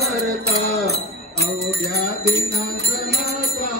हरता अवघ्या दिनासनाचा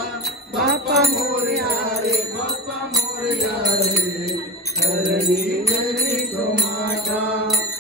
बाप्पा मोरया रे बाप्पा मोरया रे शरणी गेली तो माता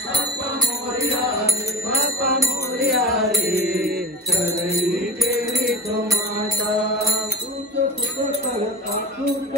बाप्पा मोरया रे शरणी गेली तो माता तुझ सुख करता तुझ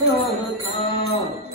हरता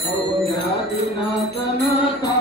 अवघ्या दिनासनाचा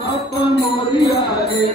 बाप्पा मोरया रे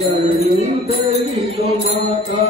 शरणी गेली तो माता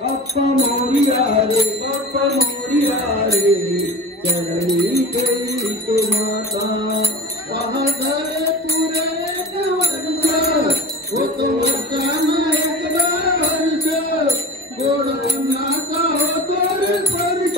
बाप्पा मोरया रे शरणी गेली तो माता पहाडे पुरे वर्ष होतो वर्षानं एकदा वर्ष गोड अन्नाचा होतो रे स्पर्श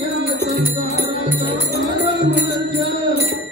या संसाराचा परमर्श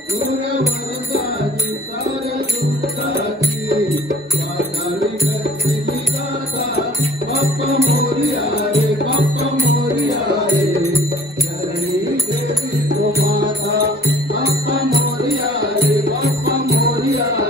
पुऱ्या वर्षाची साऱ्या दुःखाची वाटाळी करतेली गाथा बाप्पा मोरया रे शरणी गेली तो माता बाप्पा मोरया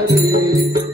रे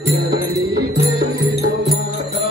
शरणी गेली तो माता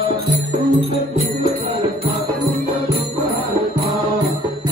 तुझ तुझ करता तुझ हरता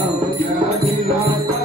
अवघ्या दिनाचा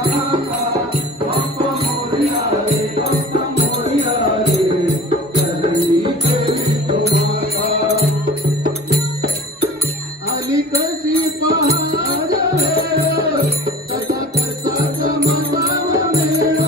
बाप्पा मोरया रे शरणी गेली तो माता आली कशी पहाड वेळ तसा करताच मनावा मेळ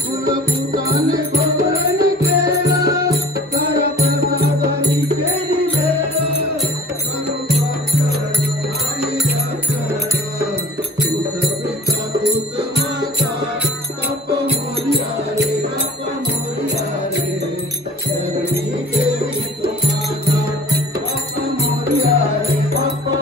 फुलफुटाने गोवळण केळ कर प्रसादानी केली वेळ करून आणि तुझ पिता तुझ माता बाप्पा मोरया रे शरणी गेली तो माता बाप्पा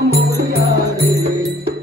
मोरया रे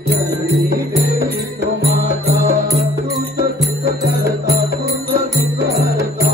शरणी गेली तो माता तुझ करता तुझ हरता